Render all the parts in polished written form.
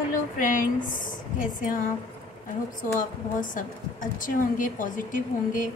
Hello friends, कैसे हैं आप। आई होप सो आप बहुत सब अच्छे होंगे, पॉजिटिव होंगे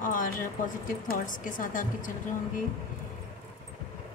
और पॉजिटिव थॉट्स के साथ आगे चल रहे होंगे।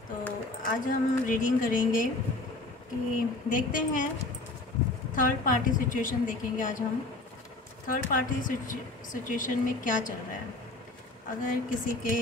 तो आज हम रीडिंग करेंगे कि देखते हैं थर्ड पार्टी सिचुएशन देखेंगे। आज हम थर्ड पार्टी सिचुएशन में क्या चल रहा है। अगर किसी के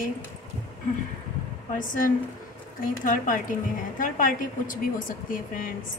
पर्सन कहीं थर्ड पार्टी में है, थर्ड पार्टी कुछ भी हो सकती है फ्रेंड्स,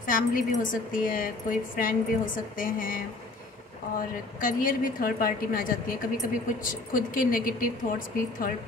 फैमिली भी हो सकती है, कोई फ्रेंड भी हो सकते हैं और करियर भी थर्ड पार्टी में आ जाती है। कभी कभी कुछ खुद के नेगेटिव थॉट्स भी थर्ड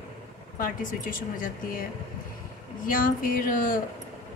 पार्टी सिचुएशन हो जाती है, या फिर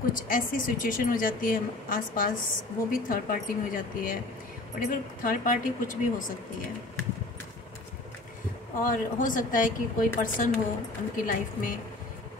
कुछ ऐसी सिचुएशन हो जाती है आसपास, वो भी थर्ड पार्टी में हो जाती है। और थर्ड पार्टी कुछ भी हो सकती है और हो सकता है कि कोई पर्सन हो उनकी लाइफ में।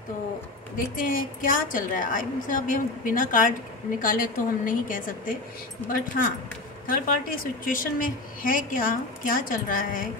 तो देखते हैं क्या चल रहा है। आई से अभी हम बिना कार्ड निकाले तो हम नहीं कह सकते, बट हाँ, थर्ड पार्टी सिचुएशन में है क्या क्या चल रहा है,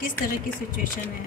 किस तरह की सिचुएशन है,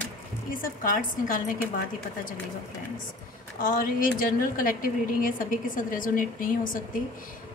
ये सब कार्ड्स निकालने के बाद ही पता चलेगा फ्रेंड्स। और ये जनरल कलेक्टिव रीडिंग है, सभी के साथ रेजोनेट नहीं हो सकती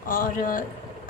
और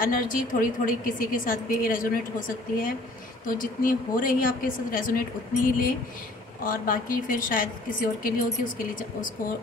एनर्जी थोड़ी थोड़ी किसी के साथ भी रेजोनेट हो सकती है। तो जितनी हो रही है आपके साथ रेजोनेट उतनी ही लें और बाकी फिर शायद किसी और के लिए होगी, उसके लिए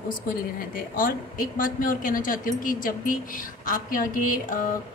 उसको लेने दें। और एक बात मैं और कहना चाहती हूँ कि जब भी आपके आगे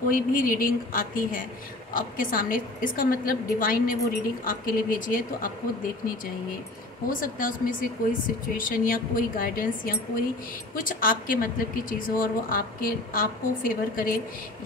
कोई भी रीडिंग आती है आपके सामने, इसका मतलब डिवाइन ने वो रीडिंग आपके लिए भेजी है तो आपको देखनी चाहिए। हो सकता है उसमें से कोई सिचुएशन या कोई गाइडेंस या कोई कुछ आपके मतलब की चीज़ हो और वो आपको फेवर करे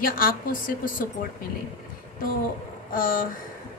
या आपको उससे कुछ सपोर्ट मिले। तो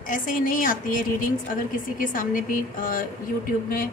ऐसे ही नहीं आती है रीडिंग्स। अगर किसी के सामने भी यूट्यूब में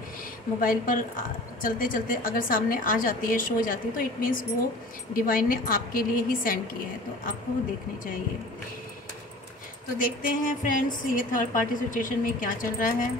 मोबाइल पर चलते चलते अगर सामने आ जाती है, शो हो जाती है, तो इट मीन्स वो डिवाइन ने आपके लिए ही सेंड किया है, तो आपको वो देखनी चाहिए। तो देखते हैं फ्रेंड्स ये थर्ड पार्टी सिचुएशन में क्या चल रहा है,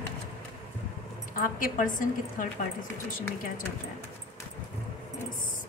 आपके पर्सन की थर्ड पार्टी सिचुएशन में क्या चल रहा है। Yes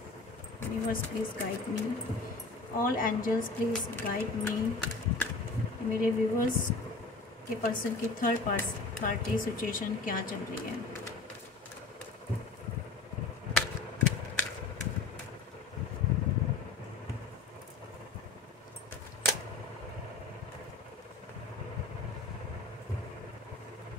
universe please guide me, all angels please guide me. मेरे व्यूवर्स के पर्सन की थर्ड पार्टी सिचुएशन क्या चल रही है।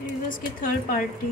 व्यूवर्स की थर्ड पार्टी,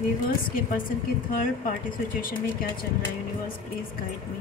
व्यूवर्स के पर्सन की थर्ड पार्टी सिचुएशन में क्या चल रहा है। यूनिवर्स प्लीज़ गाइड मी।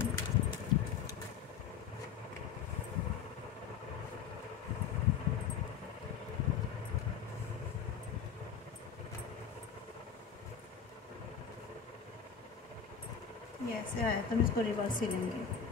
ये ऐसे आया तो हम इसको रिवर्स ही लेंगे।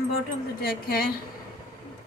बॉटम ऑफ द डेक है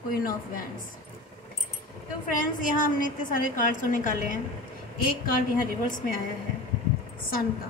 क्वीन ऑफ वैंड्स। तो फ्रेंड्स यहाँ हमने इतने सारे कार्ड्स निकाले हैं, एक कार्ड यहाँ रिवर्स में आया है सन का।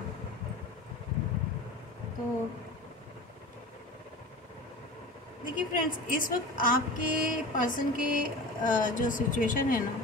तो देखिए फ्रेंड्स, इस वक्त आपके पर्सन के जो सिचुएशन है ना,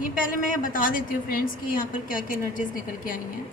ये पहले मैं बता देती हूँ फ्रेंड्स कि यहाँ पर क्या क्या एनर्जीज निकल के आई हैं।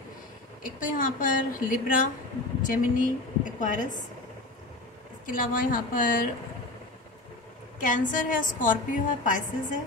एक तो यहाँ पर लिब्रा, जेमिनी, एक्वायरस, इसके अलावा यहाँ पर कैंसर है, स्कॉर्पियो है, पाइसेस है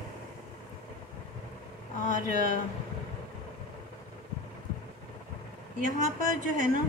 और यहाँ पर जो है ना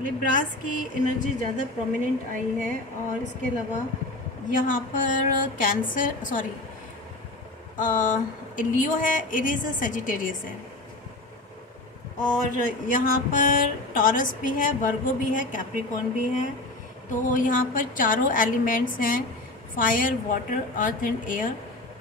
लिब्रास की एनर्जी ज़्यादा प्रोमिनेंट आई है, और इसके अलावा यहाँ पर कैंसर सॉरी लियो है, एरीज है, सेजिटेरियस है, और यहाँ पर टॉरस भी है, वर्गो भी है, कैप्रिकॉर्न भी है। तो यहाँ पर चारों एलिमेंट्स हैं, fire, water, earth and air,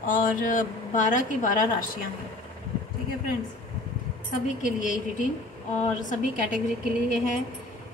और 12 की 12 राशियाँ हैं। ठीक है फ्रेंड्स, सभी के लिए रीडिंग और सभी कैटेगरी के लिए है,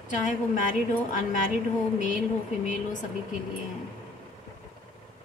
चाहे वो मैरिड हो, अनमैरिड हो, मेल हो, फीमेल हो, सभी के लिए हैं।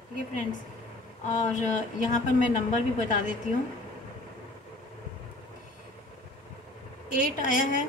ठीक है फ्रेंड्स, और यहाँ पर मैं नंबर भी बता देती हूँ। 8 आया है,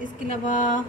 इसके अलावा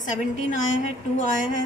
17 आया है, 2 आया है,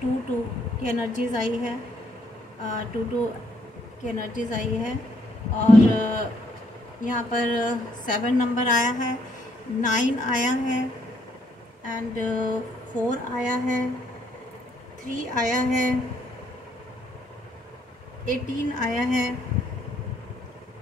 2 की एनर्जीज आई है, 2 की एनर्जीज आई है, और यहाँ पर 7 नंबर आया है, 9 आया है, एंड 4 आया है, 3 आया है, 18 आया है,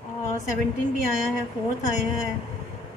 और 17 भी आया है, 4th आया है,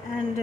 एंड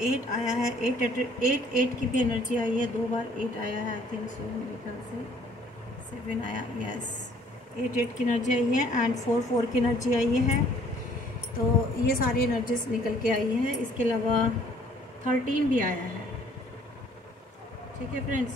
8 आया है। 8 की भी एनर्जी आई है, 2 बार 8 आया है, आई थिंक सो, मेरे ख्याल से 7 आया, यस, 8 की एनर्जी आई है, एंड 4 की एनर्जी आई है। तो ये सारी एनर्जीज निकल के आई हैं। इसके अलावा 13 भी आया है। ठीक है फ्रेंड्स,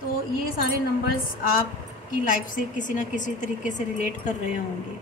तो ये सारे नंबर्स आपकी लाइफ से किसी न किसी तरीके से रिलेट कर रहे होंगे।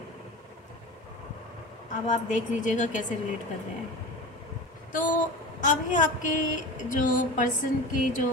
अब आप देख लीजिएगा कैसे रिलेट कर रहे हैं। तो अभी आपके जो पर्सन की जो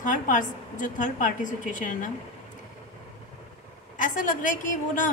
थर्ड पार्टी सिचुएशन है ना, ऐसा लग रहा है कि वो ना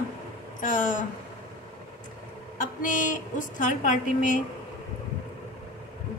अपने उस थर्ड पार्टी में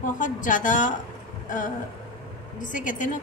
बहुत ज़्यादा जिसे कहते हैं ना,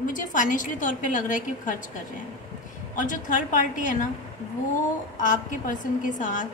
मुझे फाइनेंशियली तौर पे लग रहा है कि वो खर्च कर रहे हैं। और जो थर्ड पार्टी है ना, वो आपके पर्सन के साथ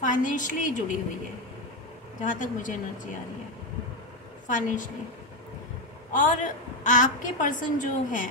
फाइनेंशियली जुड़ी हुई है, जहाँ तक मुझे एनर्जी आ रही है फाइनेंशियली। और आपके पर्सन जो हैं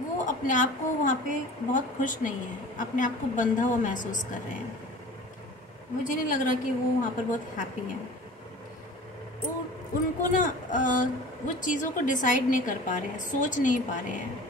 वो अपने आप को वहाँ पे बहुत खुश नहीं है, अपने आप को बंधा हुआ महसूस कर रहे हैं। मुझे नहीं लग रहा कि वो वहाँ पर बहुत हैप्पी हैं। वो उनको ना वो चीज़ों को डिसाइड नहीं कर पा रहे हैं, सोच नहीं पा रहे हैं।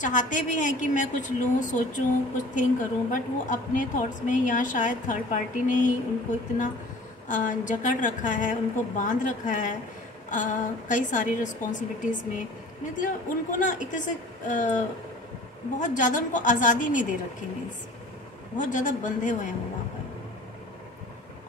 चाहते भी हैं कि मैं कुछ लूँ, सोचूं, कुछ थिंक करूँ, बट वो अपने थॉट्स में, या शायद थर्ड पार्टी ने ही उनको इतना जकड़ रखा है, उनको बांध रखा है कई सारी रिस्पॉन्सिबिलिटीज़ में। मतलब उनको ना एक तरह से बहुत ज़्यादा उनको आज़ादी नहीं दे रखी, मीन्स बहुत ज़्यादा बंधे हुए हैं वहाँ पर।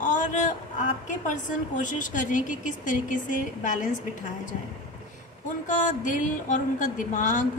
और आपके पर्सन कोशिश कर रहे हैं कि किस तरीके से बैलेंस बिठाया जाए। उनका दिल और उनका दिमाग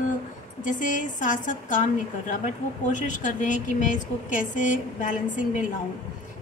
जैसे साथ साथ काम नहीं कर रहा, बट वो कोशिश कर रहे हैं कि मैं इसको कैसे बैलेंसिंग में लाऊं।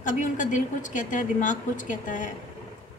कभी उनका दिल कुछ कहता है, दिमाग कुछ कहता है,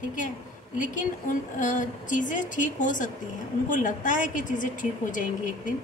ठीक है, लेकिन उन चीज़ें ठीक हो सकती हैं। उनको लगता है कि चीज़ें ठीक हो जाएंगी एक दिन,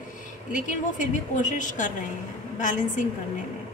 लेकिन वो फिर भी कोशिश कर रहे हैं बैलेंसिंग करने में।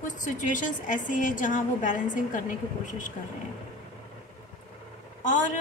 कुछ सिचुएशंस ऐसी है जहां वो बैलेंसिंग करने की कोशिश कर रहे हैं। और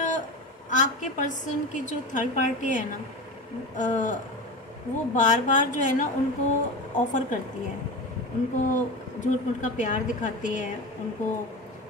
आपके पर्सन की जो थर्ड पार्टी है ना, वो बार बार जो है ना उनको ऑफ़र करती है, उनको झूठ मूठ का प्यार दिखाती है, उनको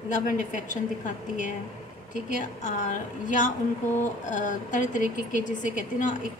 लव एंड अफेक्शन दिखाती है, ठीक है, या उनको तरह तरीके के जिसे कहते हैं ना एक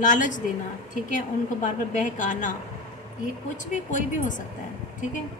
लालच देना, ठीक है, उनको बार बार बहकाना, ये कुछ भी कोई भी हो सकता है, ठीक है।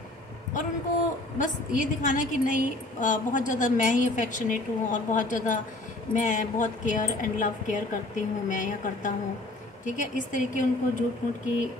और उनको बस ये दिखाना कि नहीं बहुत ज़्यादा मैं ही अफेक्शनेट हूँ और बहुत ज़्यादा मैं बहुत केयर एंड लव केयर करती हूँ, मैं या करता हूँ, ठीक है। इस तरीके उनको झूठ मूठ की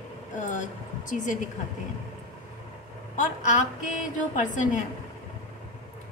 चीज़ें दिखाते हैं। और आपके जो पर्सन है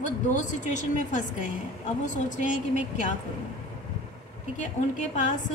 वो दो सिचुएशन में फंस गए हैं। अब वो सोच रहे हैं कि मैं क्या करूँ, ठीक है। उनके पास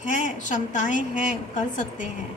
है, क्षमताएं हैं, कर सकते हैं,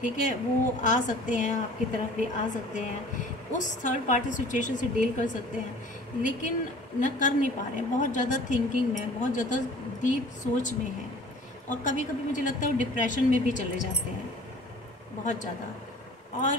ठीक है, वो आ सकते हैं, आपकी तरफ भी आ सकते हैं, उस थर्ड पार्टी सिचुएशन से डील कर सकते हैं, लेकिन न कर नहीं पा रहे हैं। बहुत ज़्यादा थिंकिंग में, बहुत ज़्यादा डीप सोच में है, और कभी कभी मुझे लगता है वो डिप्रेशन में भी चले जाते हैं बहुत ज़्यादा। और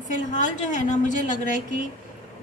फ़िलहाल जो है ना, मुझे लग रहा है कि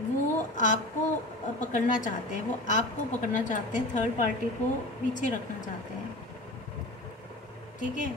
वो आपको पकड़ना चाहते हैं, वो आपको पकड़ना चाहते हैं, थर्ड पार्टी को पीछे रखना चाहते हैं, ठीक है।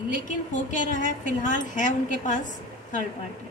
लेकिन हो क्या रहा है, फ़िलहाल है उनके पास थर्ड पार्टी।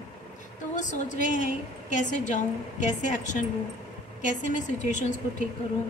तो वो सोच रहे हैं कैसे जाऊं, कैसे एक्शन लूं, कैसे मैं सिचुएशंस को ठीक करूं,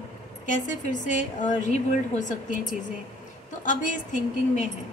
कैसे फिर से रीबिल्ड हो सकती हैं चीज़ें। तो अभी इस थिंकिंग में है।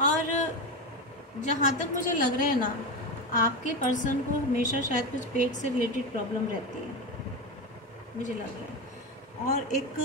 और जहाँ तक मुझे लग रहा है ना, आपके पर्सन को हमेशा शायद कुछ पेट से रिलेटेड प्रॉब्लम रहती है, मुझे लग रहा है। और एक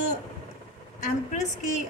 एम्प्रेस की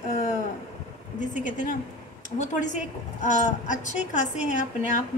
जिसे कहते हैं ना, वो थोड़ी सी एक अच्छे खासे हैं अपने आप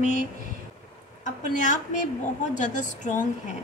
में बहुत ज़्यादा स्ट्रॉन्ग हैं।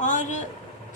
और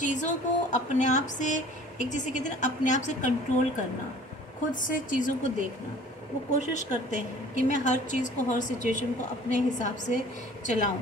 चीज़ों को अपने आप से, एक जिसे कहते हैं ना, अपने आप से कंट्रोल करना, खुद से चीज़ों को देखना, वो कोशिश करते हैं कि मैं हर चीज़ को, हर सिचुएशन को अपने हिसाब से चलाऊं।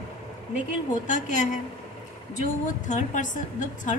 लेकिन होता क्या है, जो वो जो थर्ड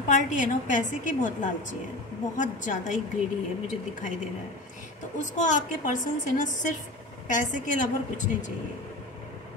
पार्टी है ना, वो पैसे की बहुत लालची है, बहुत ज़्यादा ही ग्रीडी है, मुझे दिखाई दे रहा है। तो उसको आपके पर्सन से ना सिर्फ पैसे के अलावा कुछ नहीं चाहिए,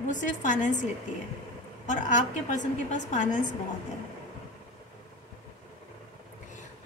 वो सिर्फ फाइनेंस लेती है। और आपके पर्सन के पास फाइनेंस बहुत है।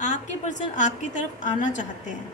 आपके पर्सन आपकी तरफ आना चाहते हैं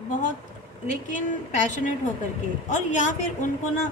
बहुत, लेकिन पैशनेट होकर के। और या फिर उनको ना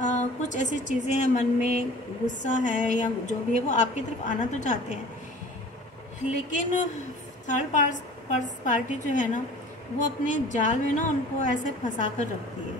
कुछ ऐसी चीज़ें हैं मन में, गुस्सा है या जो भी है, वो आपकी तरफ आना तो चाहते हैं, लेकिन थर्ड पार्टी जो है ना, वो अपने जाल में ना उनको ऐसे फंसा कर रखती है।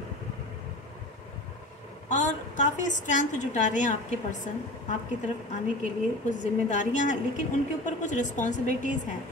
और काफ़ी स्ट्रेंथ जुटा रहे हैं आपके पर्सन आपकी तरफ आने के लिए। कुछ जिम्मेदारियां हैं, लेकिन उनके ऊपर कुछ रिस्पॉन्सिबिलिटीज़ हैं,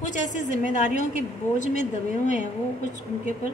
कुछ ऐसी जिम्मेदारियों के बोझ में दबे हुए हैं वो, कुछ उनके ऊपर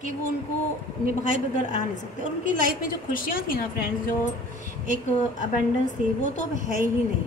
कि वो उनको निभाए बगैर आ नहीं सकते। और उनकी लाइफ में जो खुशियाँ थी ना फ्रेंड्स, जो एक अबेंडेंस थी, वो तो अब है ही नहीं।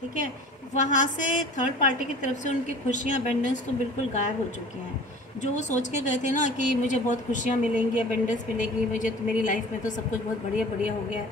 ठीक है, वहाँ से थर्ड पार्टी की तरफ से उनकी खुशियाँ, अबेंडेंस तो बिल्कुल गायब हो चुकी हैं। जो वो सोच के गए थे ना कि मुझे बहुत खुशियाँ मिलेंगी, अबेंडेंस मिलेगी मुझे, तो मेरी लाइफ में तो सब कुछ बहुत बढ़िया बढ़िया हो गया है,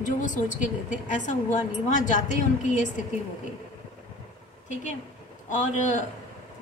जो वो सोच के गए थे ऐसा हुआ नहीं। वहाँ जाते ही उनकी ये स्थिति हो गई। ठीक है, और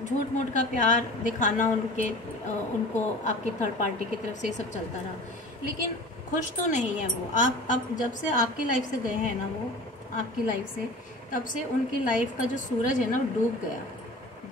झूठ मूठ का प्यार दिखाना उनको आपकी थर्ड पार्टी की तरफ से सब चलता रहा, लेकिन खुश तो नहीं है वो। आप अब जब से आपकी लाइफ से गए हैं ना वो आपकी लाइफ से, तब से उनकी लाइफ का जो सूरज है ना वो डूब गया।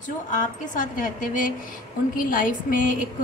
जो आपके साथ रहते हुए उनकी लाइफ में एक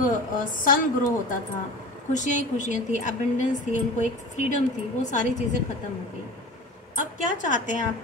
सन ग्रो होता था, खुशियाँ ही खुशियाँ थी, अबेंडेंस थी, उनको एक फ्रीडम थी, वो सारी चीज़ें ख़त्म हो गई। अब क्या चाहते हैं आप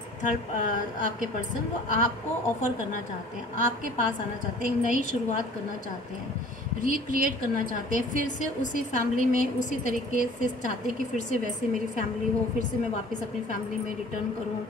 आपके पर्सन, वो आपको ऑफ़र करना चाहते हैं, आपके पास आना चाहते हैं, नई शुरुआत करना चाहते हैं, रिक्रिएट करना चाहते हैं, फिर से उसी फैमिली में उसी तरीके से चाहते हैं कि फिर से वैसे मेरी फैमिली हो, फिर से मैं वापस अपनी फैमिली में रिटर्न करूं,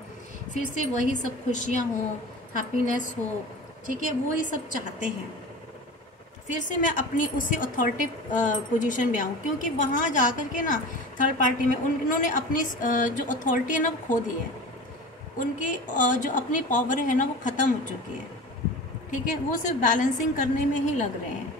फिर से वही सब खुशियां हो, हैप्पीनेस हो। ठीक है, वो ही सब चाहते हैं, फिर से मैं अपनी उसी अथॉरिटी पोजीशन में आऊँ। क्योंकि वहाँ जा कर के ना थर्ड पार्टी में उन्होंने अपनी जो अथॉरिटी है ना वो खो दी है, उनकी जो अपनी पावर है ना वो ख़त्म हो चुकी है। ठीक है, वो सिर्फ बैलेंसिंग करने में ही लग रहे हैं,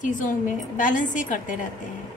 चीज़ों में बैलेंस ही करते रहते हैं,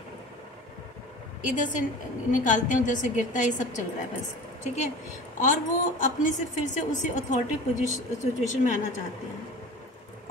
इधर से निकालते हैं उधर से गिरता है, ये सब चल रहा है बस। ठीक है, और वो अपने से फिर से उसी अथॉरिटी सिचुएशन में आना चाहते हैं,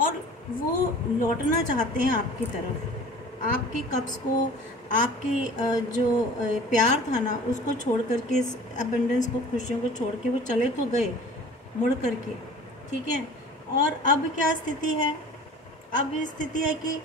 और वो लौटना चाहते हैं आपकी तरफ, आपकी कप्स को, आपकी जो प्यार था ना उसको छोड़ करके, अबेंडेंस को, खुशियों को छोड़ के वो चले तो गए मुड़ करके। ठीक है, और अब क्या स्थिति है, अब ये स्थिति है कि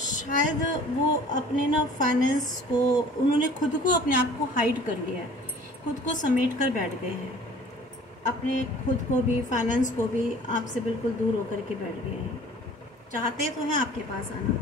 शायद वो अपने ना फाइनेंस को, उन्होंने खुद को, अपने आप को हाइड कर लिया है, खुद को समेट कर बैठ गए हैं, अपने खुद को भी, फाइनेंस को भी आपसे बिल्कुल दूर होकर के बैठ गए हैं। चाहते तो हैं आपके पास आना।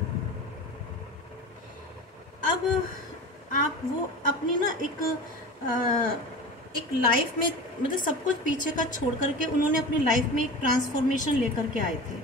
अब आप वो अपनी ना एक लाइफ में, मतलब सब कुछ पीछे का छोड़ करके उन्होंने अपनी लाइफ में एक ट्रांसफॉर्मेशन लेकर के आए थे।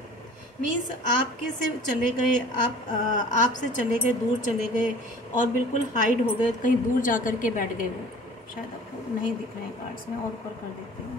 मीन्स आपके से चले गए, आपसे चले गए, दूर चले गए और बिल्कुल हाइड हो गए, कहीं दूर जा कर के बैठ गए। वो शायद आपको नहीं दिख रहे हैं कार्ड्स में, और ऊपर कर देती हूँ।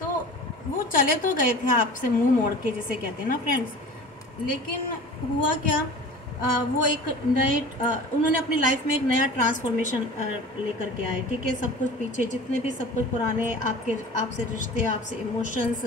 तो वो चले तो गए थे आपसे मुंह मोड़ के, जिसे कहते हैं ना फ्रेंड्स, लेकिन हुआ क्या, वो एक नए उन्होंने अपनी लाइफ में एक नया ट्रांसफॉर्मेशन लेकर के आए। ठीक है, सब कुछ पीछे, जितने भी सब कुछ पुराने आपसे रिश्ते, आपसे इमोशंस,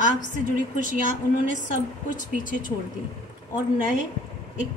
आपसे जुड़ी खुशियाँ, उन्होंने सब कुछ पीछे छोड़ दी और नए एक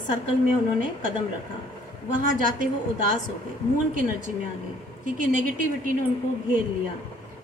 सर्कल में उन्होंने कदम रखा। वहाँ जाते वो उदास हो गए, मून की एनर्जी में आ गए। ठीक है, नेगेटिविटी ने उनको घेर लिया,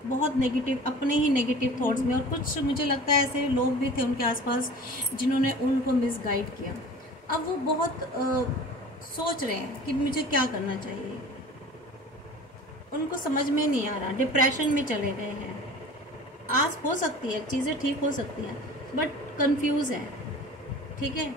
बहुत नेगेटिव, अपने ही नेगेटिव थॉट्स में, और कुछ मुझे लगता है ऐसे लोग भी थे उनके आसपास जिन्होंने उनको मिसगाइड किया। अब वो बहुत सोच रहे हैं कि मुझे क्या करना चाहिए, उनको समझ में नहीं आ रहा, डिप्रेशन में चले गए हैं। आज हो सकती है चीज़ें ठीक हो सकती हैं, बट कंफ्यूज है, ठीक है।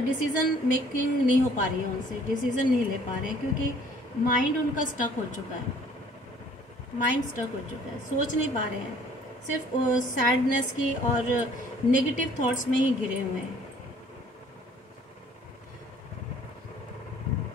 डिसीज़न मेकिंग नहीं हो पा रही है उनसे, डिसीज़न नहीं ले पा रहे हैं क्योंकि माइंड उनका स्टक हो चुका है, माइंड स्टक हो चुका है, सोच नहीं पा रहे हैं, सिर्फ सैडनेस की और नेगेटिव थॉट्स में ही गिरे हुए हैं।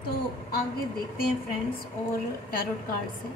तो आगे देखते हैं फ्रेंड्स और टैरोट कार्ड से।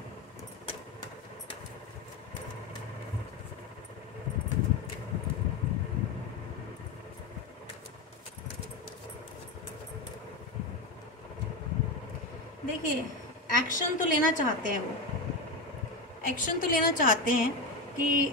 देखिए, एक्शन तो लेना चाहते हैं, वो एक्शन तो लेना चाहते हैं कि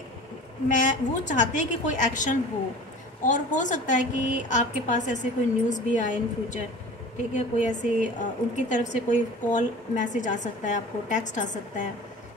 वो चाहते हैं कि कोई एक्शन हो, और हो सकता है कि आपके पास ऐसे कोई न्यूज़ भी आए इन फ्यूचर, ठीक है। कोई ऐसे उनकी तरफ से कोई कॉल मैसेज आ सकता है, आपको टेक्स्ट आ सकता है,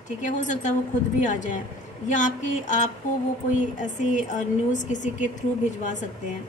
ठीक है। हो सकता है वो खुद भी आ जाए, या आपको वो कोई ऐसी न्यूज़ किसी के थ्रू भिजवा सकते हैं।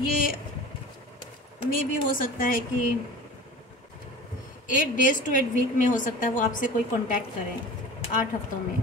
ये मे भी हो सकता है कि 8 days to 8 week में हो सकता है वो आपसे कोई कांटेक्ट करें, 8 हफ्तों में।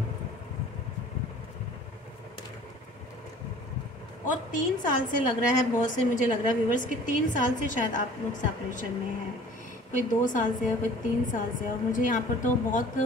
और 3 साल से लग रहा है, बहुत से मुझे लग रहा है व्यूवर्स कि 3 साल से शायद आप लोग सेपरेशन में हैं, कोई 2 साल से है, कोई 3 साल से है, और मुझे यहाँ पर तो बहुत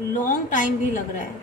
लॉन्ग टाइम भी लग रहा है।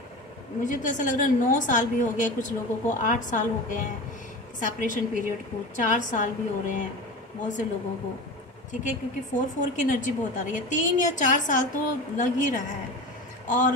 मुझे तो ऐसा लग रहा है 9 साल भी हो गया, कुछ लोगों को 8 साल हो गए हैं सेपरेशन पीरियड को, 4 साल भी हो रहे हैं बहुत से लोगों को, ठीक है। क्योंकि 4 की एनर्जी बहुत आ रही है, 3 या 4 साल तो लग ही रहा है, और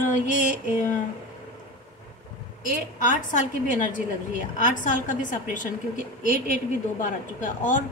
ये 8 साल की भी एनर्जी लग रही है, 8 साल का भी सेपरेशन, क्योंकि 8 भी 2 बार आ चुका है। और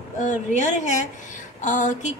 रेयर है कि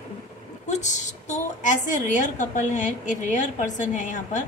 कुछ तो ऐसे रेयर कपल हैं, रेयर पर्सन है यहाँ पर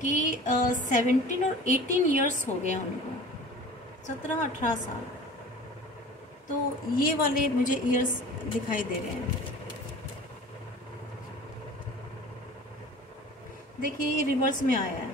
कि 17 और 18 ईयर्स हो गए उनको, 17-18 साल। तो ये वाले मुझे ईयर्स दिखाई दे रहे हैं। देखिए, ये रिवर्स में आया है,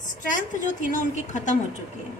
स्ट्रेंथ जो थी ना उनकी ख़त्म हो चुकी है।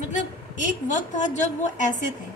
मतलब एक वक्त था जब वो ऐसे थे,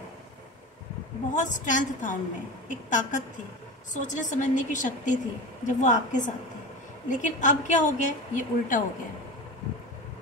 बहुत स्ट्रेंथ था उनमें, एक ताकत थी, सोचने समझने की शक्ति थी जब वो आपके साथ थे। लेकिन अब क्या हो गया, ये उल्टा हो गया।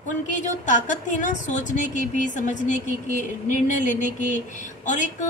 उनकी जो ताकत थी ना, सोचने की भी, समझने की निर्णय लेने की, और एक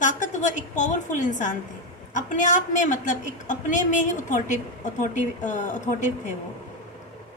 ताकतवर, एक पावरफुल इंसान थे अपने आप में, मतलब एक अपने में ही अथॉरिटिव थे वो,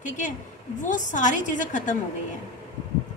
ठीक है। वो सारी चीज़ें ख़त्म हो गई हैं।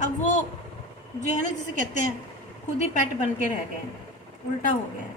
अब वो जो है ना, जिसे कहते हैं, खुद ही पेट बन के रह गए, उल्टा हो गया है।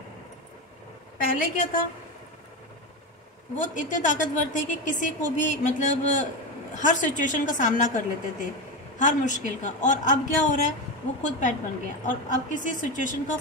पहले क्या था, वो इतने ताकतवर थे कि किसी को भी, मतलब हर सिचुएशन का सामना कर लेते थे, हर मुश्किल का। और अब क्या हो रहा है, वो खुद पेट बन गया, और अब किसी सिचुएशन का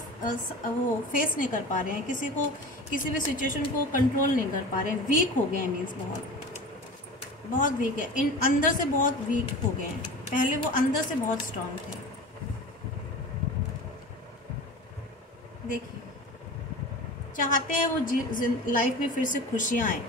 वो फेस नहीं कर पा रहे हैं, किसी भी सिचुएशन को कंट्रोल नहीं कर पा रहे हैं, वीक हो गए हैं। मीन्स बहुत वीक है, इन अंदर से बहुत वीक हो गए हैं। पहले वो अंदर से बहुत स्ट्रांग थे। देखिए, चाहते हैं वो लाइफ में फिर से खुशियाँ आए,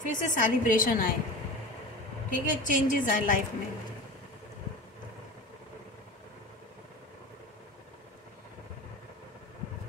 फिर से सेलिब्रेशन आए, ठीक है, चेंजेस आए लाइफ में।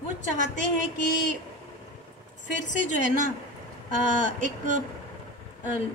वो चाहते हैं कि फिर से जो है ना, एक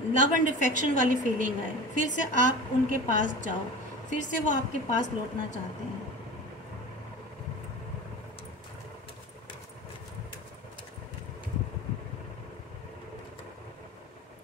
लव एंड अफेक्शन वाली फीलिंग आए, फिर से आप उनके पास जाओ, फिर से वो आपके पास लौटना चाहते हैं।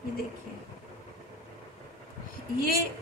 ये देखिए, ये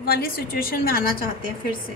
वाली सिचुएशन में आना चाहते हैं फिर से,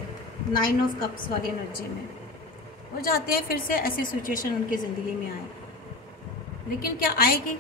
9 ऑफ कप्स वाली एनर्जी में वो चाहते हैं फिर से ऐसी सिचुएशन उनकी ज़िंदगी में आए। लेकिन क्या आएगी,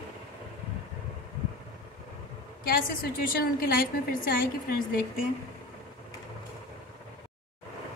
क्या ऐसी सिचुएशन उनकी लाइफ में फिर से आएगी फ्रेंड्स? देखते हैं।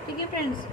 ठीक है फ्रेंड्स,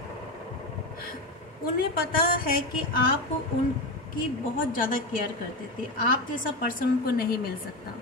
उन्हें पता है कि आप उनकी बहुत ज़्यादा केयर करते थे, आप जैसा पर्सन उनको नहीं मिल सकता,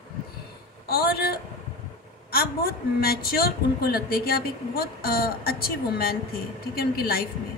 और आप बहुत मैच्योर उनको लगते कि आप एक बहुत अच्छे वुमेन थे, ठीक है, उनकी लाइफ में।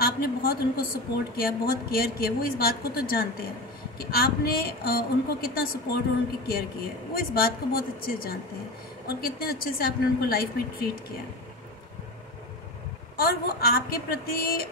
आपने बहुत उनको सपोर्ट किया, बहुत केयर किया, वो इस बात को तो जानते हैं। कि आपने उनको कितना सपोर्ट और उनकी केयर की है। वो इस बात को बहुत अच्छे से जानते हैं और कितने अच्छे से आपने उनको लाइफ में ट्रीट किया और वो आपके प्रति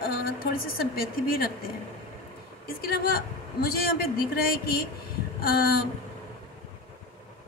थोड़ी सी सिंपैथी भी रखते हैं। इसके अलावा मुझे यहाँ पे दिख रहा है कि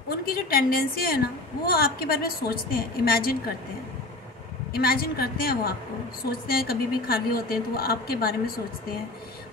उनकी जो टेंडेंसी है ना, वो आपके बारे में सोचते हैं, इमेजिन करते हैं वो आपको सोचते हैं। कभी भी खाली होते हैं तो वो आपके बारे में सोचते हैं,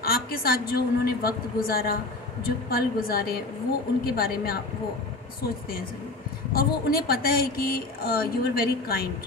आपके साथ जो उन्होंने वक्त गुजारा, जो पल गुजारे, वो उनके बारे में आप वो सोचते हैं ज़रूर। और वो उन्हें पता है कि यू आर वेरी काइंड,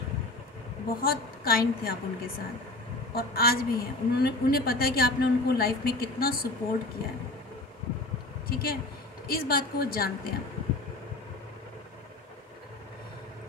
बहुत काइंड थे आप उनके साथ और आज भी हैं। उन्हें पता है कि आपने उनको लाइफ में कितना सपोर्ट किया है, ठीक है। तो इस बात को वो जानते हैं।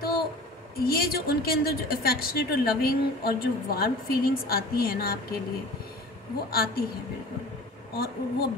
तो ये जो उनके अंदर जो अफेक्शनेट और लविंग और जो वार्म फीलिंग्स आती हैं ना आपके लिए, वो आती है बिल्कुल। और वो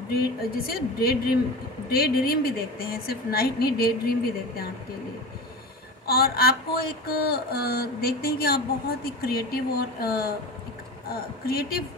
जिसे डे ड्रीम भी देखते हैं, सिर्फ नाइट नहीं, डे ड्रीम भी देखते हैं आपके लिए। और आपको एक देखते हैं कि आप बहुत ही क्रिएटिव और क्रिएटिव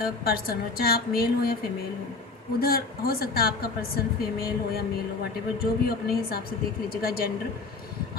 पर्सन हो, चाहे आप मेल हो या फीमेल हो। उधर हो सकता है आपका पर्सन फीमेल हो या मेल हो, व्हाटएवर, जो भी अपने हिसाब से देख लीजिएगा जेंडर।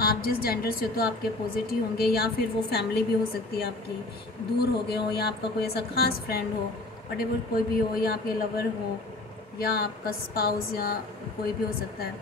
आप जिस जेंडर से हो तो आपके अपोजिट ही होंगे, या फिर वो फैमिली भी हो सकती है आपकी, दूर हो गए हो, या आपका कोई ऐसा खास फ्रेंड हो, व्हाटएवर कोई भी हो, या आपके लवर हो, या आपका स्पाउस, या कोई भी हो सकता है,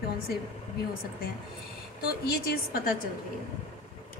फियांसे भी हो सकते हैं। तो ये चीज़ पता चल रही है।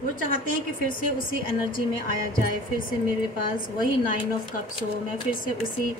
वो चाहते हैं कि फिर से उसी एनर्जी में आया जाए, फिर से मेरे पास वही 9 ऑफ कप्स हो, मैं फिर से उसी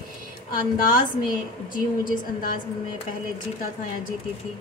अंदाज में जीऊँ जिस अंदाज में मैं पहले जीता था या जीती थी,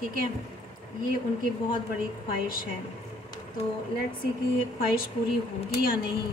ठीक है। ये उनकी बहुत बड़ी ख्वाहिश है। तो लेट्स सी कि ये ख्वाहिश पूरी होगी या नहीं।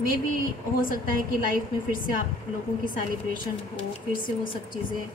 मे बी हो सकता है कि लाइफ में फिर से आप लोगों की सेलिब्रेशन हो, फिर से वो सब चीज़ें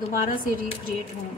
दोबारा से रिक्रिएट हों।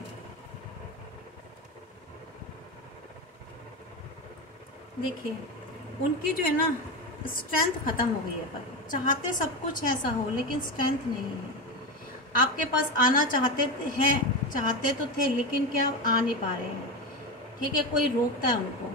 देखिए, उनकी जो है ना स्ट्रेंथ ख़त्म हो गई है, पर चाहते सब कुछ ऐसा हो लेकिन स्ट्रेंथ नहीं है। आपके पास आना चाहते तो थे, लेकिन क्या आ नहीं पा रहे हैं, ठीक है। कोई रोकता है उनको।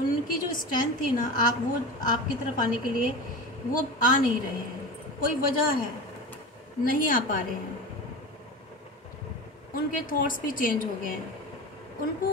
उनकी जो स्ट्रेंथ थी ना, वो आपकी तरफ आने के लिए वो आ नहीं रहे हैं। कोई वजह है, नहीं आ पा रहे हैं। उनके थॉट्स भी चेंज हो गए हैं। उनको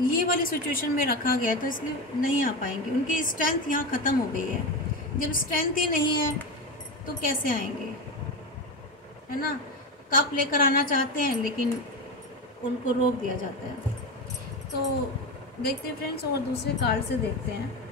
ये वाली सिचुएशन में रखा गया तो इसलिए नहीं आ पाएंगे। उनकी स्ट्रेंथ यहाँ ख़त्म हो गई है। जब स्ट्रेंथ ही नहीं है तो कैसे आएंगे, है ना। कप लेकर आना चाहते हैं लेकिन उनको रोक दिया जाता है। तो देखते हैं फ्रेंड्स, और दूसरे कार्ड से देखते हैं।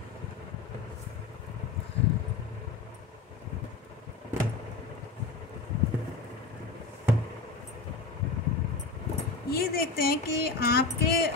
ये देखते हैं कि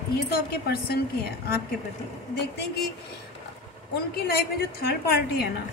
ये तो आपके पर्सन की है, आपके प्रति। देखते हैं कि उनकी लाइफ में जो थर्ड पार्टी है ना,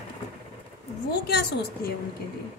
वो क्या सोचती है उनके लिए।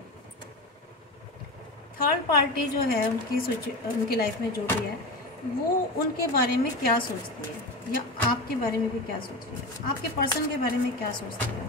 थर्ड पार्टी जो है उनकी लाइफ में जो भी है, वो उनके बारे में क्या सोचती है, या आपके बारे में भी क्या सोच रही है, आपके पर्सन के बारे में क्या सोचती है।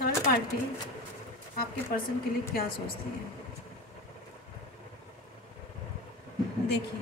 थर्ड पार्टी आपके पर्सन के लिए क्या सोचती है। देखिए,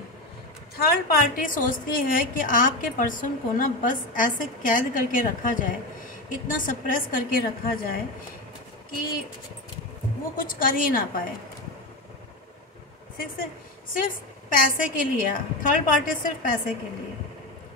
थर्ड पार्टी सोचती है कि आपके पर्सन को ना बस ऐसे कैद करके रखा जाए, इतना सप्रेस करके रखा जाए कि वो कुछ कर ही ना पाए। सिर्फ पैसे के लिए। थर्ड पार्टी सिर्फ पैसे के लिए,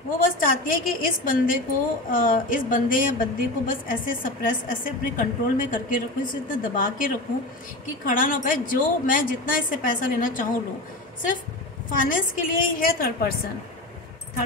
वो बस चाहती है कि इस बंदे या बंदी को बस ऐसे सप्रेस, ऐसे अपने कंट्रोल में करके रखूँ, इसे इतना दबा के रखूँ कि खड़ा ना पाए। जो मैं जितना इससे पैसा लेना चाहूँ लूँ। सिर्फ फाइनेंस के लिए ही है थर्ड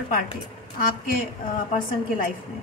पार्टी आपके पर्सन की लाइफ में।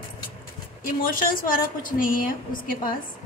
इमोशंस वाला कुछ नहीं है उसके पास,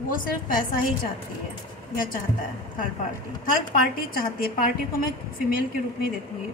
वो सिर्फ पैसा ही चाहती है या चाहता है। थर्ड पार्टी चाहती है। पार्टी को मैं फीमेल के रूप में देखूँगी।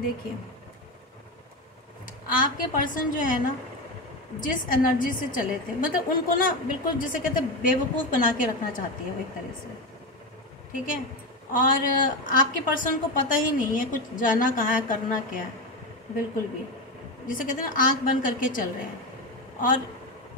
देखिए, आपके पर्सन जो है ना, जिस एनर्जी से चले थे, मतलब उनको ना बिल्कुल जिसे कहते हैं बेवकूफ़ बना के रखना चाहती है वो एक तरह से, ठीक है। और आपके पर्सन को पता ही नहीं है कुछ जाना कहाँ है, करना क्या है, बिल्कुल भी। जिसे कहते हैं ना आंख बंद करके चल रहे हैं, और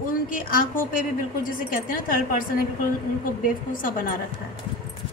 उनकी आंखों पे भी बिल्कुल जिसे कहते हैं ना थर्ड पर्सन ने बिल्कुल उनको बेवकूफ़ सा बना रखा है,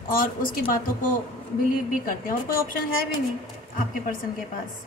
और उसकी बातों को बिलीव भी करते हैं, और कोई ऑप्शन है भी नहीं आपके पर्सन के पास।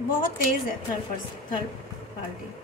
बहुत तेज़ है थर्ड पार्टी।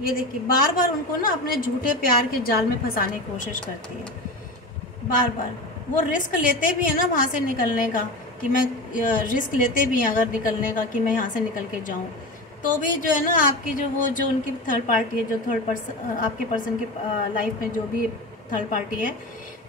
ये देखिए बार बार उनको ना अपने झूठे प्यार के जाल में फंसाने की कोशिश करती है, बार बार। वो रिस्क लेते भी हैं ना वहाँ से निकलने का, कि मैं रिस्क लेते भी हैं अगर निकलने का, कि मैं यहाँ से निकल के जाऊँ, तो भी जो है ना आपकी जो उनकी थर्ड पार्टी है, जो थर्ड पर्सन आपके पर्सन के लाइफ में जो भी थर्ड पार्टी है,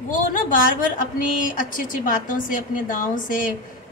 वो ना बार बार अपनी अच्छी अच्छी बातों से, अपने दावों से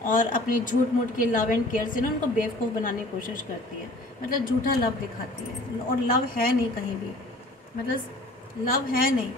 और अपनी झूठ मूठ की लव एंड केयर से ना उनको बेवकूफ़ बनाने की कोशिश करती है। मतलब झूठा लव दिखाती है, और लव है नहीं कहीं भी, मतलब लव है नहीं,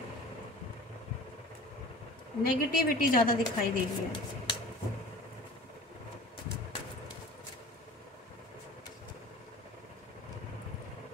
नेगेटिविटी ज़्यादा दिखाई दे रही है।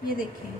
ये देखिए,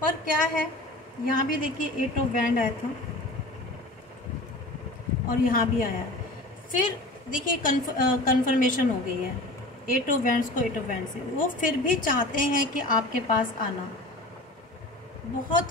पर क्या है, यहाँ भी देखिए 8 ऑफ वैंड आया था और यहाँ भी आया। फिर देखिए कन्फर्मेशन हो गई है 8 ऑफ वैंड्स को 8 ऑफ वैंड से। वो फिर भी चाहते हैं कि आपके पास आना, बहुत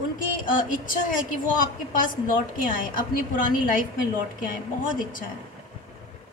उनकी इच्छा है कि वो आपके पास लौट के आए, अपनी पुरानी लाइफ में लौट के आए, बहुत इच्छा है,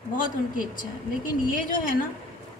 बहुत उनकी इच्छा है। लेकिन ये जो है ना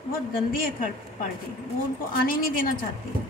बहुत गंदी है थर्ड पार्टी, वो उनको आने नहीं देना चाहती है।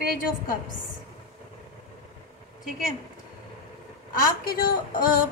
पेज ऑफ कप्स, ठीक है। आपके जो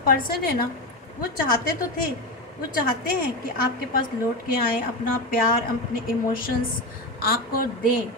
पर्सन है ना, वो चाहते तो थे, वो चाहते हैं कि आपके पास लौट के आए, अपना प्यार, अपने इमोशंस आपको दें,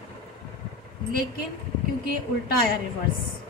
लेकिन क्योंकि उल्टा आया रिवर्स,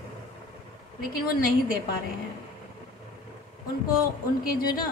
लेकिन वो नहीं दे पा रहे हैं। उनको उनके जो ना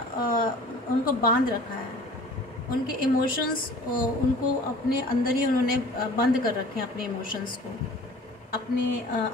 उनको बांध रखा है, उनके इमोशंस उनको अपने अंदर ही उन्होंने बंद कर रखे हैं, अपने इमोशंस को, अपने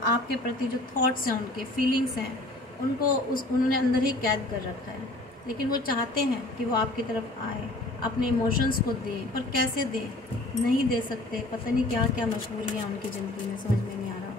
आपके प्रति जो थॉट्स हैं, उनके फीलिंग्स हैं, उनको उन्होंने अंदर ही कैद कर रखा है। लेकिन वो चाहते हैं कि वो आपकी तरफ आए, अपने इमोशंस को दे, पर कैसे दे, नहीं दे सकते। पता नहीं क्या क्या मजबूरी है उनकी ज़िंदगी में, समझ में नहीं आ रहा,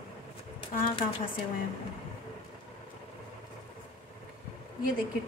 कहाँ कहाँ फंसे हुए हैं। ये देखिए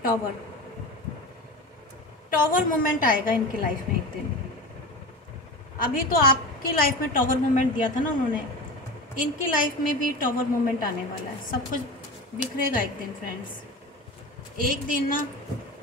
टॉवर मोमेंट आएगा इनकी लाइफ में एक दिन। अभी तो आपकी लाइफ में टॉवर मोमेंट दिया था ना उन्होंने, इनकी लाइफ में भी टॉवर मोमेंट आने वाला है। सब कुछ बिखरेगा एक दिन फ्रेंड्स। एक दिन ना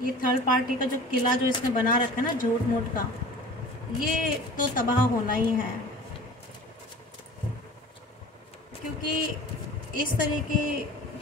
ये थर्ड पार्टी का जो किला जो इसने बना रखा है ना झूठ मूठ का, ये तो तबाह होना ही है। क्योंकि इस तरीके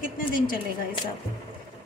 कितने दिन चलेगा ये सब।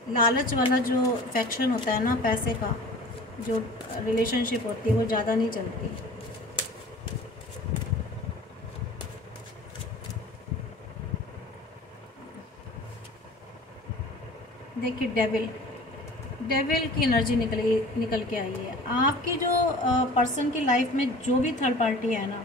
लालच वाला जो अफेक्शन होता है ना, पैसे का जो रिलेशनशिप होती है, वो ज़्यादा नहीं चलती। देखिए डेविल की एनर्जी निकल के आई है। आपकी जो पर्सन की लाइफ में जो भी थर्ड पार्टी है ना,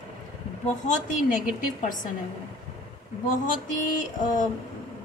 बहुत ही नेगेटिव पर्सन है वो, बहुत ही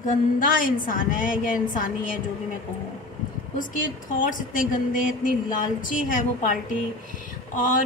गंदा इंसान है या इंसानी है, जो भी मैं कहूँ। उसके थॉट्स इतने गंदे हैं, इतनी लालची है वो पार्टी। और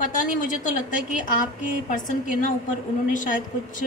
पता नहीं, मुझे तो लगता है कि आपके पर्सन के ना ऊपर उन्होंने शायद कुछ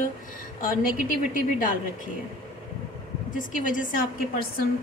नेगेटिविटी भी डाल रखी है, जिसकी वजह से आपके पर्सन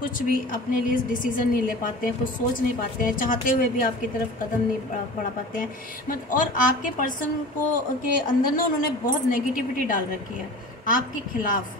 कुछ भी अपने लिए डिसीज़न नहीं ले पाते हैं, कुछ सोच नहीं पाते हैं, चाहते हुए भी आपकी तरफ कदम नहीं बढ़ा पाते हैं। और आपके पर्सन को के अंदर ना उन्होंने बहुत नेगेटिविटी डाल रखी है आपके खिलाफ,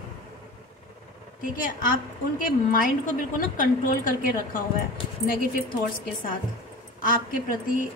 ठीक है। आप उनके माइंड को बिल्कुल ना कंट्रोल करके रखा हुआ है नेगेटिव थॉट्स के साथ आपके प्रति,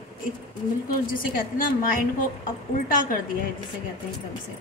बिल्कुल जिसे कहते हैं ना माइंड को अब उल्टा कर दिया है, जिसे कहते हैं एकदम से।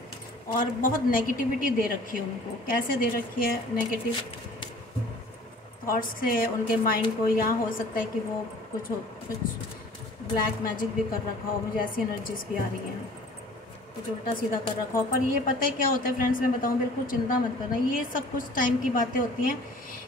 और बहुत नेगेटिविटी दे रखी है उनको। कैसे दे रखी है नेगेटिव थॉट्स से उनके माइंड को? यहाँ हो सकता है कि वो कुछ ब्लैक मैजिक भी कर रखा हो, मुझे ऐसी एनर्जीज भी आ रही हैं, कुछ उल्टा सीधा कर रखा हो। पर ये पता है क्या होता है फ्रेंड्स, मैं बताऊँ, बिल्कुल चिंता मत करना, ये सब कुछ टाइम की बातें होती हैं।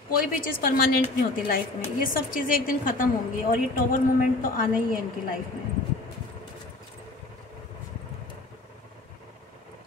कोई भी चीज़ परमानेंट नहीं होती लाइफ में, ये सब चीज़ें एक दिन ख़त्म होंगी। और ये टॉवर मोमेंट तो आना ही है इनकी लाइफ में।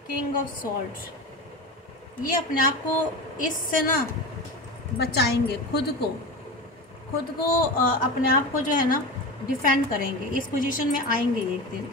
किंग ऑफ सॉर्ड्स, ये अपने आप को इससे ना बचाएंगे, खुद को अपने आप को जो है ना डिफेंड करेंगे। इस पोजीशन में आएंगे एक दिन,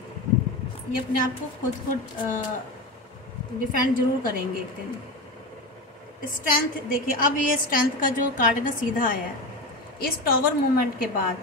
ये अपने आप को खुद को डिफेंड जरूर करेंगे एक दिन। स्ट्रेंथ देखिए, अब ये स्ट्रेंथ का जो कार्ड है ना सीधा आया है। इस टॉवर मूवमेंट के बाद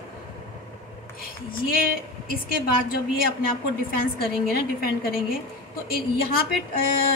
ये इसके बाद जब ये अपने आप को डिफेंस करेंगे ना, डिफेंड करेंगे, तो यहाँ पे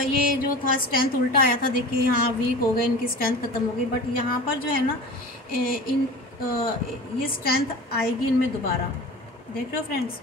ये जो था स्ट्रेंथ उल्टा आया था, देखिए यहाँ वीक हो गए, इनकी स्ट्रेंथ खत्म हो गई। बट यहाँ पर जो है ना ये स्ट्रेंथ आएगी इनमें दोबारा। देख रहे हो फ्रेंड्स,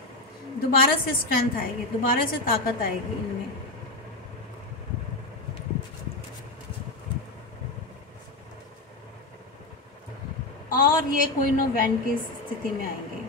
दोबारा से स्ट्रेंथ आएगी, दोबारा से ताकत आएगी इनमें। और ये क्वीन ऑफ वैंड की स्थिति में आएंगे,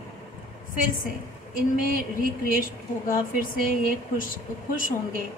फिर से इनमें रिक्रिएट होगा, फिर से ये खुश होंगे,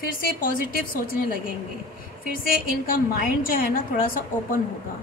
फिर से पॉजिटिव सोचने लगेंगे, फिर से इनका माइंड जो है ना थोड़ा सा ओपन होगा।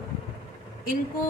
इनको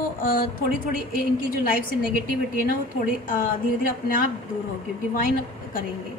थोड़ी थोड़ी इनकी जो लाइफ से नेगेटिविटी है ना वो थोड़ी धीरे धीरे अपने आप दूर होगी, डिवाइन करेंगे।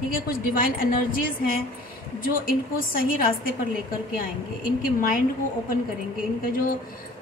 ठीक है, कुछ डिवाइन एनर्जीज़ हैं जो इनको सही रास्ते पर लेकर के आएंगे, इनके माइंड को ओपन करेंगे। इनका जो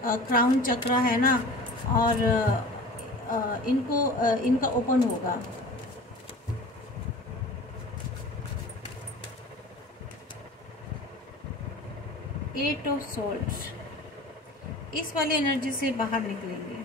क्राउन चक्रा है ना, और इनका ओपन होगा। एट ऑफ सोल्स, इस वाली एनर्जी से बाहर निकलेंगे,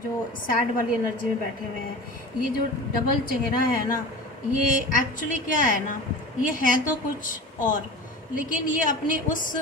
जो सैड वाली एनर्जी में बैठे हुए हैं। ये जो डबल चेहरा है ना, ये एक्चुअली क्या है ना, ये है तो कुछ और, लेकिन ये अपनी उस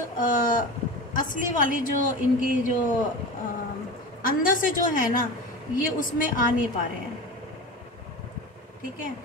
असली वाली जो इनकी जो अंदर से जो है ना, ये उसमें आ नहीं पा रहे हैं। ठीक है,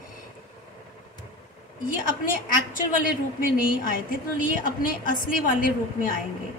ये अपने एक्चुअल वाले रूप में नहीं आए थे, तो ये अपने असली वाले रूप में आएंगे,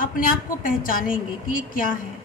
अपने आप को पहचानेंगे कि ये क्या है।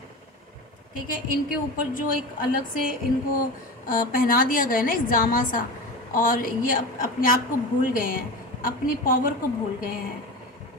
ठीक है, इनके ऊपर जो एक अलग से इनको पहना दिया गया ना एक जामा सा, और ये अपने आप को भूल गए हैं, अपनी पावर को भूल गए हैं,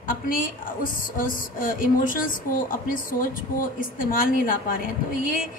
अपने उस इमोशंस को, अपनी सोच को इस्तेमाल नहीं ला पा रहे हैं। तो ये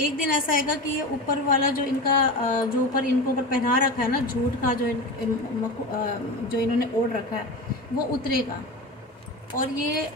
एक दिन ऐसा आएगा कि ये ऊपर वाला जो इनका जो ऊपर इनको ऊपर पहना रखा है ना झूठ का, जो इन्होंने ओढ़ रखा है, वो उतरेगा, और ये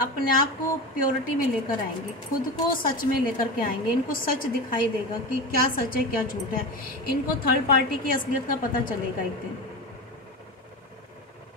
अपने आप को प्योरिटी में लेकर आएंगे, खुद को सच में लेकर के आएंगे। इनको सच दिखाई देगा कि क्या सच है क्या झूठ है। इनको थर्ड पार्टी की असलियत का पता चलेगा एक दिन।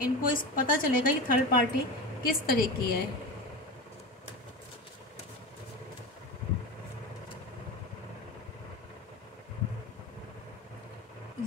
इनको इस पता चलेगा कि थर्ड पार्टी किस तरह की है।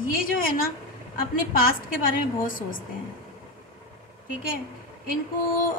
ये जो है ना अपने पास्ट के बारे में बहुत सोचते हैं। ठीक है, इनको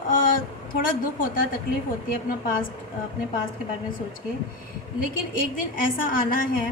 थोड़ा दुख होता है, तकलीफ़ होती है अपने पास्ट के बारे में सोच के, लेकिन एक दिन ऐसा आना है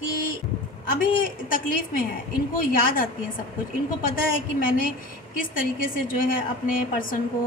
कि अभी तकलीफ़ में है, इनको याद आती है सब कुछ। इनको पता है कि मैंने किस तरीके से जो है अपने पर्सन को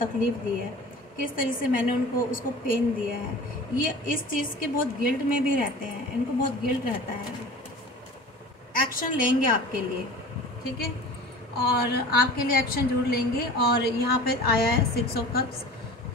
तकलीफ़ दी है, किस तरह से मैंने उसको पेन दिया है। ये इस चीज़ के बहुत गिल्ट में भी रहते हैं, इनको बहुत गिल्ट रहता है। एक्शन लेंगे आपके लिए, ठीक है, और आपके लिए एक्शन जरूर लेंगे। और यहाँ पे आया है 6 ऑफ कप्स।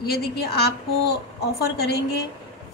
ये देखिए, आपको ऑफ़र करेंगे,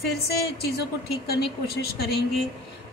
फिर से चीज़ों को ठीक करने की कोशिश करेंगे,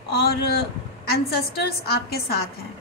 और एंसेस्टर्स आपके साथ हैं।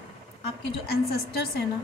आपके जो एंसेस्टर्स हैं ना,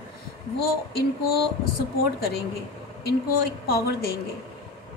वो इनको सपोर्ट करेंगे, इनको एक पावर देंगे,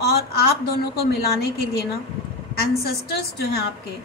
और आप दोनों को मिलाने के लिए ना एंसेस्टर्स जो हैं आपके,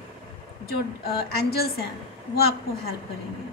जो एंजल्स हैं, वो आपको हेल्प करेंगे,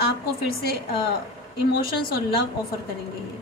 आपको फिर से इमोशंस और लव ऑफ़र करेंगे ये।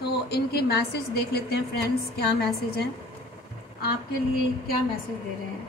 तो इनके मैसेज देख लेते हैं फ्रेंड्स, क्या मैसेज हैं आपके लिए, क्या मैसेज दे रहे हैं।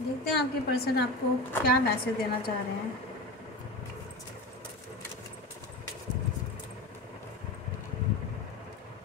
देखते हैं आपके पर्सन आपको क्या मैसेज देना चाह रहे हैं।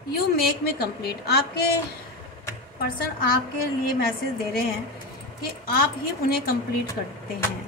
You make me complete. आपके पर्सन आपके लिए मैसेज दे रहे हैं कि आप ही उन्हें कंप्लीट करते हैं।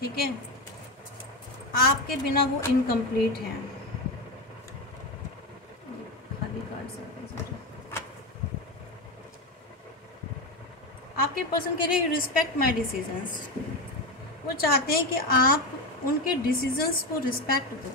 ठीक है, आपके बिना वो इनकम्प्लीट हैं। खाली कार्ड से आपके पर्सन कह रहे हैं, रिस्पेक्ट माई डिसीजंस। वो चाहते हैं कि आप उनके डिसीजंस को रिस्पेक्ट दो,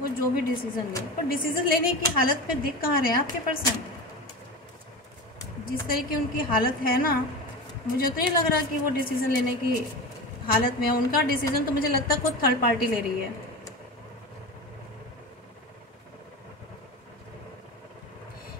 वो जो भी डिसीज़न ले। पर डिसीज़न लेने की हालत में दिख कहाँ रहे हैं आपके पर्सन। जिस तरह की उनकी हालत है ना, मुझे तो नहीं लग रहा कि वो डिसीज़न लेने की हालत में है। उनका डिसीज़न तो मुझे लगता है खुद थर्ड पार्टी ले रही है।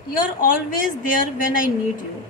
You are always there when I need you.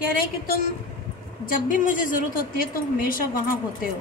कह रहे हैं कि तुम जब भी मुझे ज़रूरत होती है तुम हमेशा वहाँ होते हो।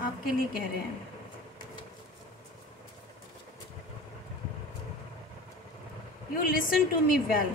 आपके लिए कह रहे हैं। You listen to me well.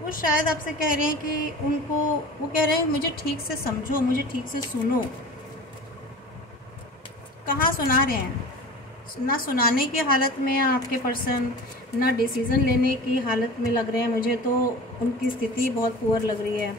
वो शायद आपसे कह रहे हैं कि उनको, वो कह रहे हैं मुझे ठीक से समझो, मुझे ठीक से सुनो। कहाँ सुना रहे हैं? ना सुनाने की हालत में आपके पर्सन, ना डिसीज़न लेने की हालत में लग रहे हैं। मुझे तो उनकी स्थिति बहुत पुअर लग रही है।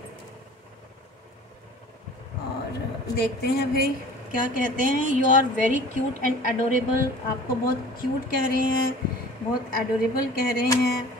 और देखते हैं भाई क्या कहते हैं। You are very cute and adorable. आपको बहुत क्यूट कह रहे हैं, बहुत एडोरेबल कह रहे हैं।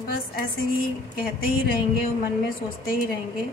बस ऐसे ही कहते ही रहेंगे, मन में सोचते ही रहेंगे।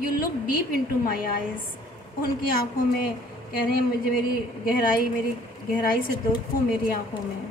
You look deep into my eyes. उनकी आंखों में कह रहे हैं मुझे मेरी गहराई से देखो मेरी आंखों में।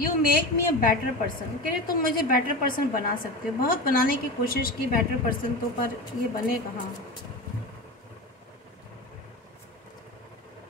You make me a better person. कह रहे तुम मुझे बेटर पर्सन बना सकते हो। बहुत बनाने की कोशिश की बेटर पर्सन तो, पर ये बने कहाँ।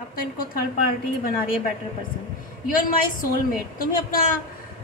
अब तो इनको थर्ड पार्टी ही बना रही है better person. You are my soulmate. तुम्हें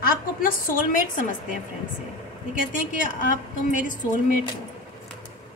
आपको अपना सोलमेट समझते हैं फ्रेंड्स। ये कहते हैं कि तुम मेरी सोलमेट हो।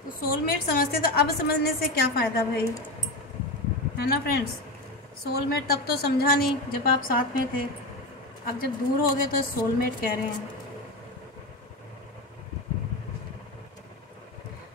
तो सोलमेट समझते तो अब समझने से क्या फ़ायदा भाई, है ना फ्रेंड्स। सोलमेट तब तो समझा नहीं जब आप साथ में थे, अब जब दूर हो गए तो सोलमेट कह रहे हैं।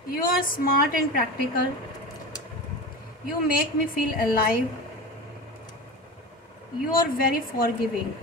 You are smart and practical. You make me feel alive. You are very forgiving.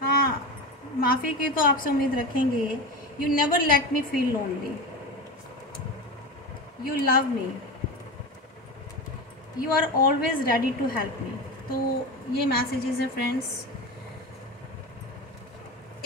हाँ, माफ़ी की तो आपसे उम्मीद रखेंगे। You never let me feel lonely. You love me. You are always ready to help me. तो ये मैसेजेस है फ्रेंड्स।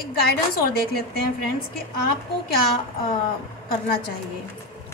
एक गाइडेंस और देख लेते हैं फ्रेंड्स कि आपको क्या करना चाहिए,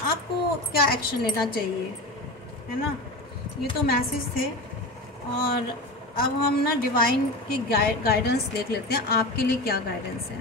आपको क्या एक्शन लेना चाहिए, है ना। ये तो मैसेज थे। और अब हम ना डिवाइन की गाइडेंस देख लेते हैं, आपके लिए क्या गाइडेंस है।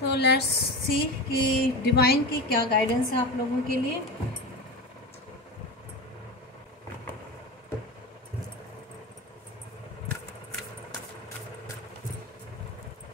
तो लेट्स सी कि डिवाइन की क्या गाइडेंस है आप लोगों के लिए।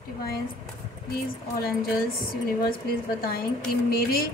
Divine please, all angels, universe please बताएं कि मेरे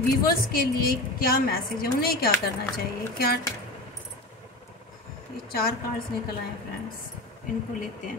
व्यूवर्स के लिए क्या मैसेज है, उन्हें क्या करना चाहिए। क्या ये 4 कार्ड्स निकल आए फ्रेंड्स, इनको लेते हैं।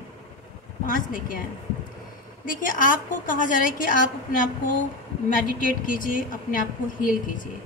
5 लेके आए। देखिए, आपको कहा जा रहा है कि आप अपने आप को मेडिटेट कीजिए, अपने आप को हील कीजिए।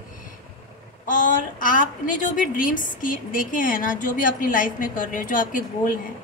और आपने जो भी ड्रीम्स देखे हैं ना, जो भी अपनी लाइफ में कर रहे हो, जो आपके गोल हैं,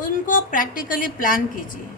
उनको प्रैक्टिकली प्लान कीजिए।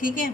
ठीक है,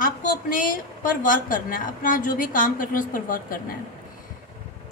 आपको अपने पर वर्क करना है, अपना जो भी काम कर रहे हो उस पर वर्क करना है।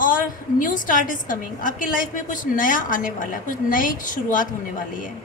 और न्यू स्टार्ट इज़ कमिंग। आपकी लाइफ में कुछ नया आने वाला है, कुछ नई शुरुआत होने वाली है।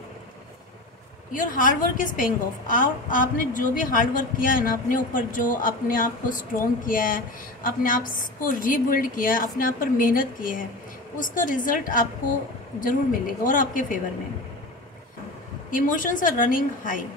Your hard work is paying off. और आपने जो भी हार्ड वर्क किया है ना अपने ऊपर, जो अपने आप को स्ट्रॉन्ग किया है, अपने आप को रीबिल्ड किया है, अपने आप पर मेहनत की है, उसका रिज़ल्ट आपको ज़रूर मिलेगा और आपके फेवर में। Emotions are running high.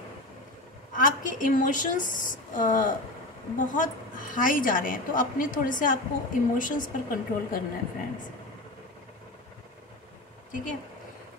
आपके इमोशंस बहुत हाई जा रहे हैं, तो अपने थोड़े से आपको इमोशंस पर कंट्रोल करना है फ्रेंड्स। ठीक है,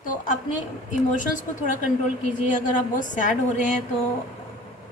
तो अपने इमोशंस को थोड़ा कंट्रोल कीजिए। अगर आप बहुत सैड हो रहे हैं तो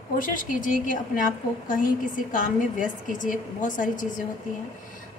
कोशिश कीजिए कि अपने आप को कहीं किसी काम में व्यस्त कीजिए। बहुत सारी चीज़ें होती हैं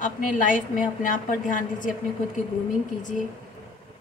अपने लाइफ में, अपने आप पर ध्यान दीजिए, अपनी खुद की ग्रूमिंग कीजिए।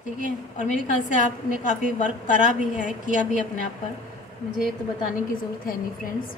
ठीक है, और मेरे ख्याल से आपने काफ़ी वर्क करा भी है, किया भी अपने आप पर, मुझे तो बताने की ज़रूरत है नहीं फ्रेंड्स।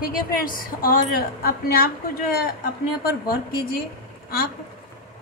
ठीक है फ्रेंड्स, और अपने आप को जो है अपने ऊपर वर्क कीजिए आप,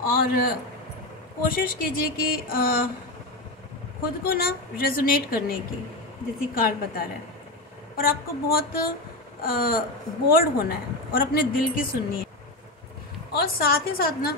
और कोशिश कीजिए कि खुद को ना रेजोनेट करने की, जैसे कार्ड बता रहा है। और आपको बहुत बोल्ड होना है और अपने दिल की सुननी है। और साथ ही साथ ना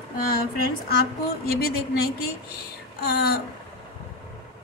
फ्रेंड्स, आपको ये भी देखना है कि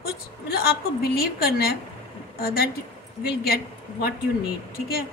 कुछ मतलब आपको बिलीव करना है that will get what you need. ठीक है,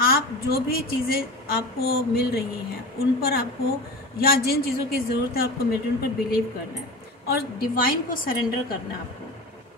आप जो भी चीज़ें आपको मिल रही हैं उन पर आपको, या जिन चीज़ों की ज़रूरत है आपको मिल रही है, उन पर बिलीव करना है और डिवाइन को सरेंडर करना है आपको।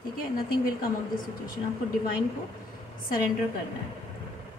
ठीक है, nothing will come of this situation. आपको डिवाइन को सरेंडर करना है,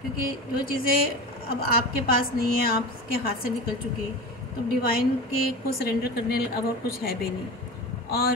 क्योंकि जो चीज़ें अब आपके पास नहीं है, आपके हाथ से निकल चुकी, तो डिवाइन के को सरेंडर करने अब और कुछ है भी नहीं। और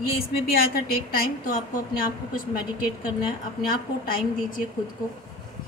ये इसमें भी आया था टेक टाइम, तो आपको अपने आप को कुछ मेडिटेट करना है, अपने आप को टाइम दीजिए, खुद को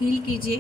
हील कीजिए।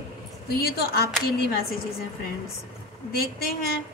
तो ये तो आपके लिए मैसेजेस हैं फ्रेंड्स। देखते हैं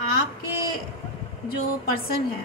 आपके जो पर्सन है,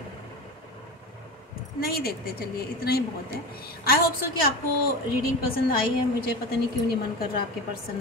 नहीं देखते, चलिए इतना ही बहुत है। आई होप सो कि आपको रीडिंग पसंद आई है। मुझे पता नहीं क्यों नहीं मन कर रहा आपके पर्सन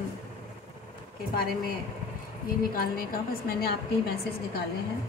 के बारे में ये निकालने का, बस मैंने आपके ही मैसेज निकाले हैं।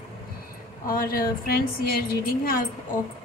और फ्रेंड्स ये रीडिंग है,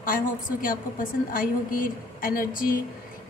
आई होप सो कि आपको पसंद आई होगी। एनर्जी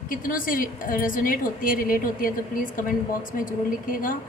कितनों से रेजोनेट होती है, रिलेट होती है, तो प्लीज़ कमेंट बॉक्स में ज़रूर लिखिएगा।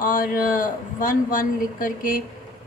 और 1-1 लिख करके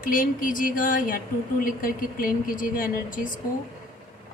क्लेम कीजिएगा या 2-2 लिख करके क्लेम कीजिएगा एनर्जीज़ को।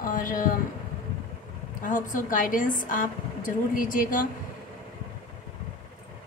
और आई होप सो गाइडेंस आप ज़रूर लीजिएगा।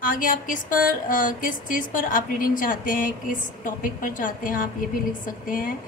आगे आप किस चीज़ पर आप रीडिंग चाहते हैं, किस टॉपिक पर चाहते हैं, आप ये भी लिख सकते हैं।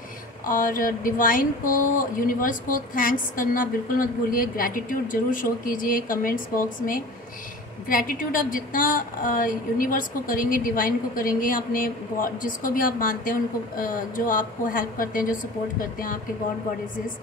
और डिवाइन को, यूनिवर्स को थैंक्स करना बिल्कुल मत भूलिए। ग्रैटिट्यूड ज़रूर शो कीजिए कमेंट्स बॉक्स में। ग्रैटिट्यूड आप जितना यूनिवर्स को करेंगे, डिवाइन को करेंगे, अपने गॉड जिसको भी आप मानते हैं उनको, जो आपको हेल्प करते हैं, जो सपोर्ट करते हैं, आपके गॉड गॉडेसेस,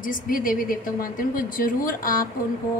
जिस भी देवी देवता को मानते हैं, उनको ज़रूर आप उनको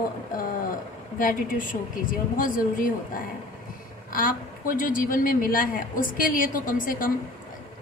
ग्रैटिट्यूड शो कीजिए। और बहुत ज़रूरी होता है, आपको जो जीवन में मिला है उसके लिए तो कम से कम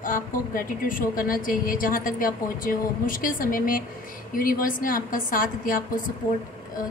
आपको ग्रैटिट्यूड शो करना चाहिए। जहाँ तक भी आप पहुँचे हो, मुश्किल समय में यूनिवर्स ने आपका साथ दिया, आपको सपोर्ट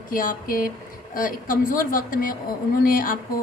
किया, आपके कमज़ोर वक्त में उन्होंने आपको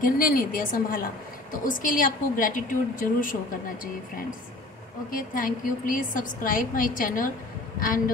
गिरने नहीं दिया, संभाला, तो उसके लिए आपको ग्रैटिट्यूड ज़रूर शो करना चाहिए friends. Okay, thank you. Please subscribe my channel and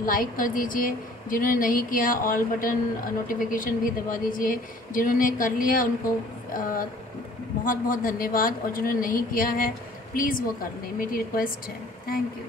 like कर दीजिए। जिन्होंने नहीं किया, ऑल बटन नोटिफिकेशन भी दबा दीजिए। जिन्होंने कर लिया उनको बहुत बहुत धन्यवाद, और जिन्होंने नहीं किया है प्लीज़ वो कर लें, मेरी रिक्वेस्ट है। Thank you.